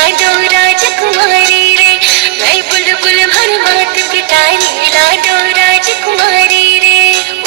लाडो राजकुमारी रे, मैं बुलबुल भर बात पिटारी लाडो राजकुमारी रे।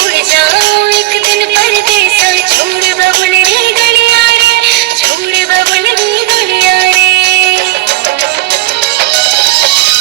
उड़ जाऊं एक दिन परदेसा, छोड़ बबुल रे गलिया रे, छोड़ बबुल रे गलिया रे।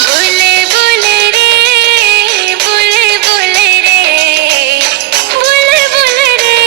बोले बोले रे, बोले बोले रे, बोले बोले रे,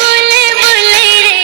बोले बोले रे,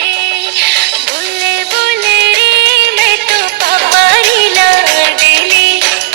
बोले बोले रे, मैं तो पापा री लाडली।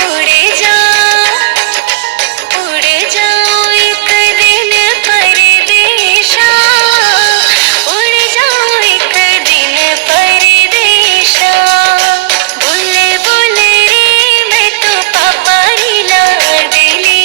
उड़े जाऊं एक दिन परदेशा, उड़ जाऊं एक दिन परदेशा। बोले बोले रे, मैं तो पापा री लाडली।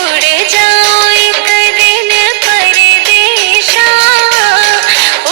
उड़ जाऊं एक दिन परदेशा,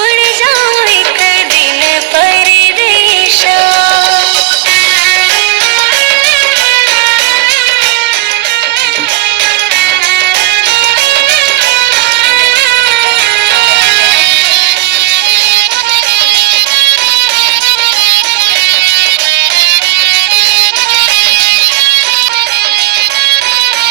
उड़ जाऊं एक दिन परदेशा।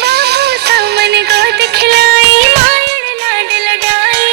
बाबू सामन गोद खिलाई, मायड़ लाड लडाई।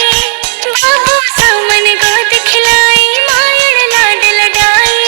बाबू सामन गोद खिलाई, मायड़ लाड लडाई।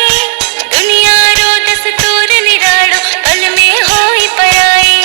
दुनिया रो दस्तूर निराड़ो, पल में होई पराई।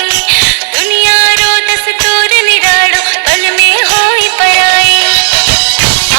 दुनिया रो दस्तूर निराड़ो, पल में होई पराई।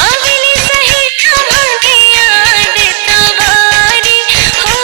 आवेली सही तुम्हारी याद तो भारी हो,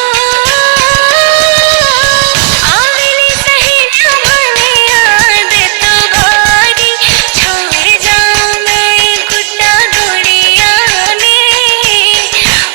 आवेली सही तुम्हारी याद तो भारी। छोड़ जाऊं मैं गुड्डा गुड़िया ने,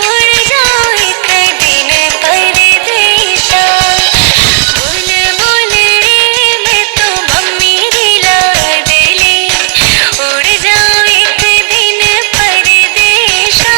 उड़ जाऊं एक दिन परदेशा। बोल बोल रे, मैं तो मम्मी री लाडली। उड़ जाऊं एक दिन परदेशा,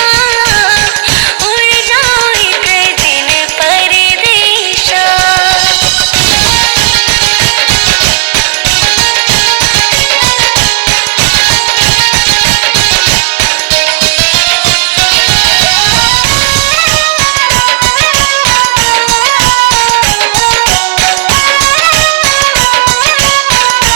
उड़ जाऊं एक दिन परदेशा।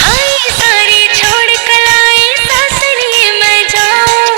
भाई सारी छोड़ कलाई, सासरी मैं जाऊं।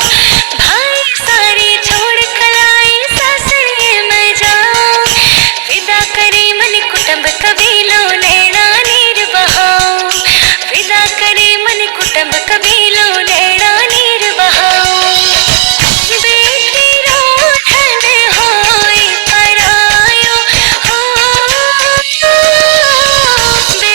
भाई सारी छोड़ कलाई, सासरी मैं जाऊं। विदा करे मन कुटुंब कबीलों, नैना नीर बहाऊं। विदा करे मन कुटुंब